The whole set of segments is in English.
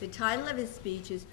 The title of his speech is,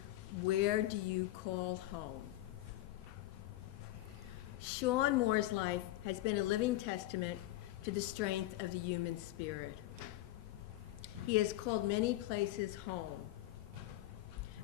Where Do You Call Home? Sean Moore's life has been a living testament to the strength of the human spirit. He has called many places home.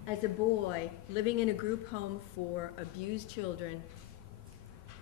As a boy, living in a group home for abused children,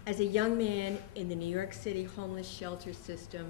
as a young man in the New York City homeless shelter system,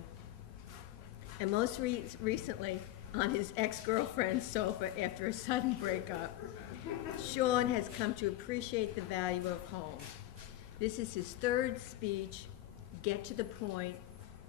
and most recently on his ex-girlfriend's sofa after a sudden breakup, Sean has come to appreciate the value of home. This is his third speech. Get to the point.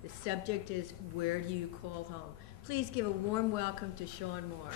The subject is, where do you call home? Please give a warm welcome to Sean Moore.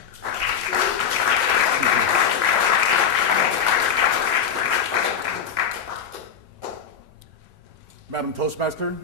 Madam Toastmaster,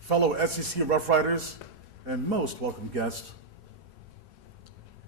fellow SEC Rough Riders, and most welcome guests.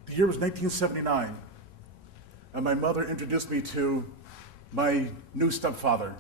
The year was 1979, and my mother introduced me to my new stepfather.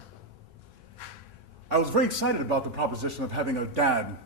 I was very excited about the proposition of having a dad.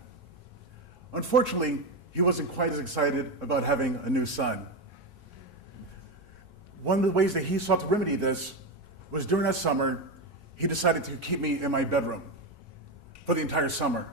Unfortunately, he wasn't quite as excited about having a new son. One of the ways that he sought to remedy this was during that summer, he decided to keep me in my bedroom for the entire summer.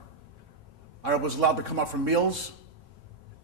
I was allowed to come out for meals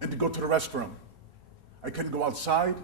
and to go to the restroom. I couldn't go outside,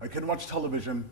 I couldn't watch television,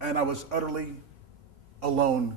and I was utterly alone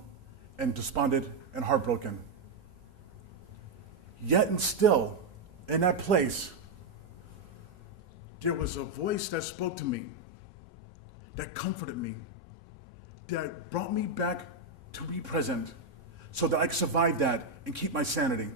and despondent and heartbroken. Yet and still, in that place, there was a voice that spoke to me, that comforted me, that brought me back to be present so that I could survive that and keep my sanity.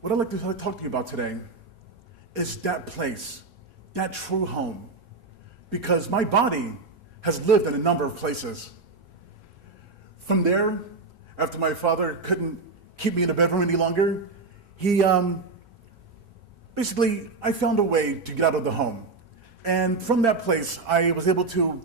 What I'd like to talk to you about today is that place, that true home, because my body has lived in a number of places. From there, after my father couldn't keep me in the bedroom any longer, he basically, I found a way to get out of the home. And from that place, I was able to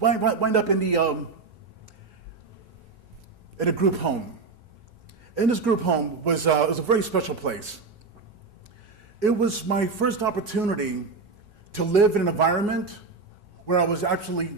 wind up in a group home. In this group home was a very special place. It was my first opportunity to live in an environment where I was actually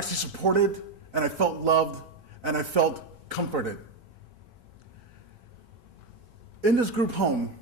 supported, and I felt loved, and I felt comforted. In this group home,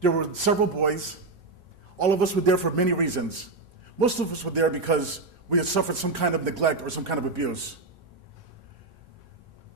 there were several boys. All of us were there for many reasons. Most of us were there because we had suffered some kind of neglect or some kind of abuse.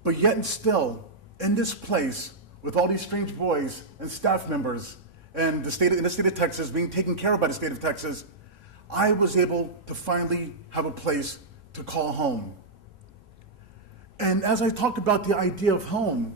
But yet and still, in this place, with all these strange boys and staff members, and in the state of Texas, being taken care of by the state of Texas, I was able to finally have a place to call home. And as I talked about the idea of home,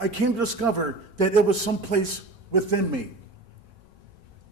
I came to discover that it was someplace within me.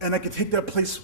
And I could take that place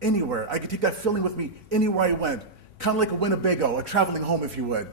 anywhere. I could take that feeling with me anywhere I went, kind of like a Winnebago, a traveling home, if you would.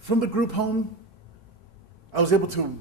From the group home, I was able to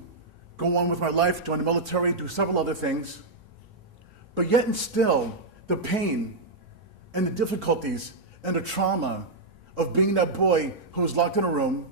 go on with my life, join the military, do several other things. But yet and still, the pain and the difficulties and the trauma of being that boy who was locked in a room,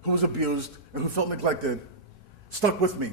who was abused, and who felt neglected, stuck with me.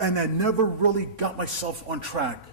And I never really got myself on track.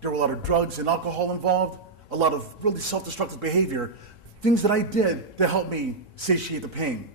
There were a lot of drugs and alcohol involved, a lot of really self-destructive behavior, things that I did to help me satiate the pain.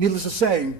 Needless to say,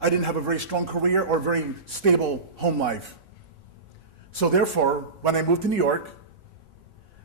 I didn't have a very strong career or a very stable home life. So therefore, when I moved to New York,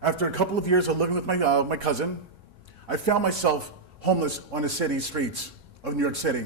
after a couple of years of living with my cousin, I found myself homeless on the city streets of New York City.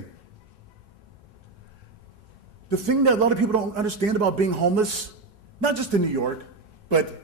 The thing that a lot of people don't understand about being homeless, not just in New York, but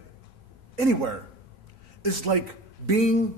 anywhere, is like being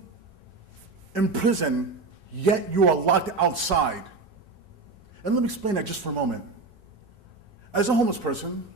in prison, yet you are locked outside. And let me explain that just for a moment. As a homeless person,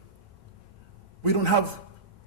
we don't have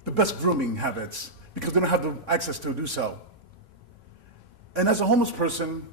the best grooming habits because we don't have the access to do so. And as a homeless person,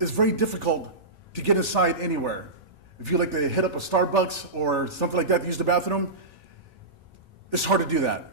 it's very difficult to get inside anywhere. If you like to hit up a Starbucks or something like that to use the bathroom, it's hard to do that.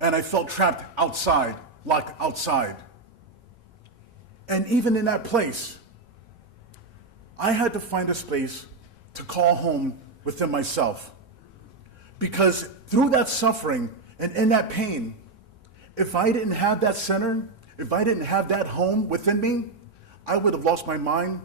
And I felt trapped outside, locked outside. And even in that place, I had to find a space to call home within myself. Because through that suffering and in that pain, if I didn't have that center, if I didn't have that home within me, I would have lost my mind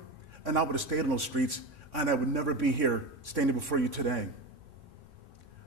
and I would have stayed on those streets and I would never be here standing before you today.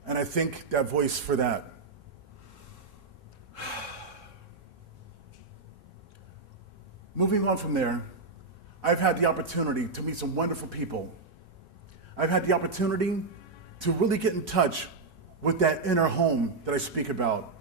And I thank that voice for that. Moving on from there, I've had the opportunity to meet some wonderful people. I've had the opportunity to really get in touch with that inner home that I speak about.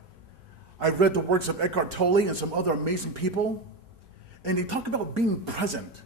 I've read the works of Eckhart Tolle and some other amazing people, and they talk about being present.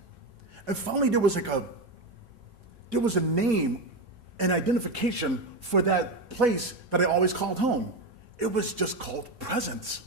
And finally there was a name and identification for that place that I always called home. It was just called presence.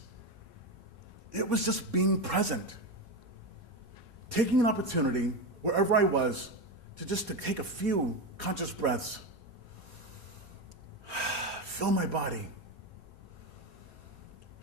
It was just being present. Taking an opportunity, wherever I was, to take a few conscious breaths. Fill my body.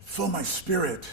Fill my spirit.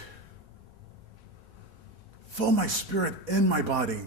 Fill my spirit in my body.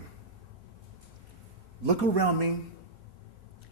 Look around me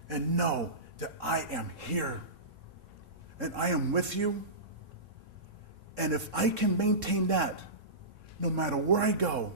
and know that I am here. And I am with you. And if I can maintain that, no matter where I go,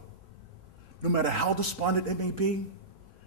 no matter how despondent it may be,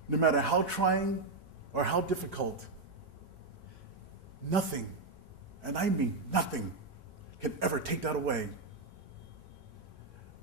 no matter how trying or how difficult, nothing, and I mean nothing, can ever take that away.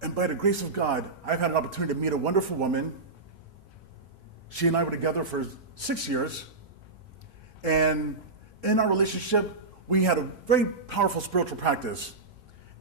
And by the grace of God, I've had an opportunity to meet a wonderful woman. She and I were together for 6 years. And in our relationship, we had a very powerful spiritual practice.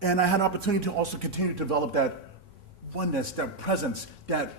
And I had an opportunity to also continue to develop that oneness, that presence, that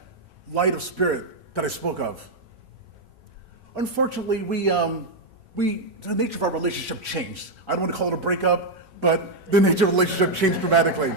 light of spirit that I spoke of. Unfortunately, the nature of our relationship changed. I don't want to call it a breakup, but the nature of the relationship changed dramatically.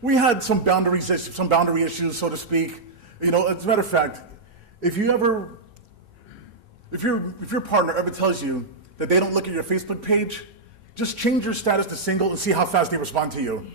We had some boundary issues, so to speak. You know, as a matter of fact, if your partner ever tells you that they don't look at your Facebook page, just change your status to single and see how fast they respond to you.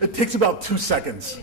It takes about 2 seconds.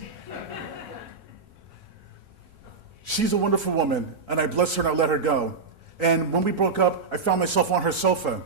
She's a wonderful woman, and I bless her and I let her go. And when we broke up, I found myself on her sofa.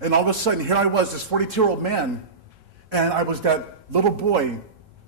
And all of a sudden, here I was, this 42-year-old man, and I was that little boy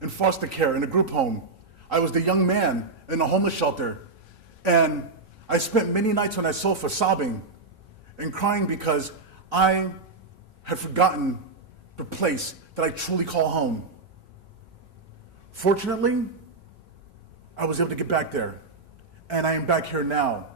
in foster care in a group home. I was the young man in a homeless shelter. And I spent many nights on that sofa sobbing and crying because I had forgotten the place that I truly call home. Fortunately, I was able to get back there, and I am back here now.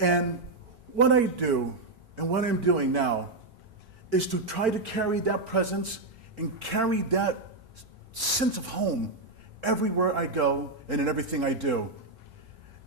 And what I do and what I'm doing now is to try to carry that presence and carry that sense of home everywhere I go and in everything I do.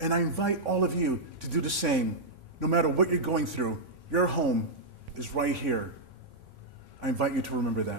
And I invite all of you to do the same. No matter what you're going through, your home is right here. I invite you to remember that.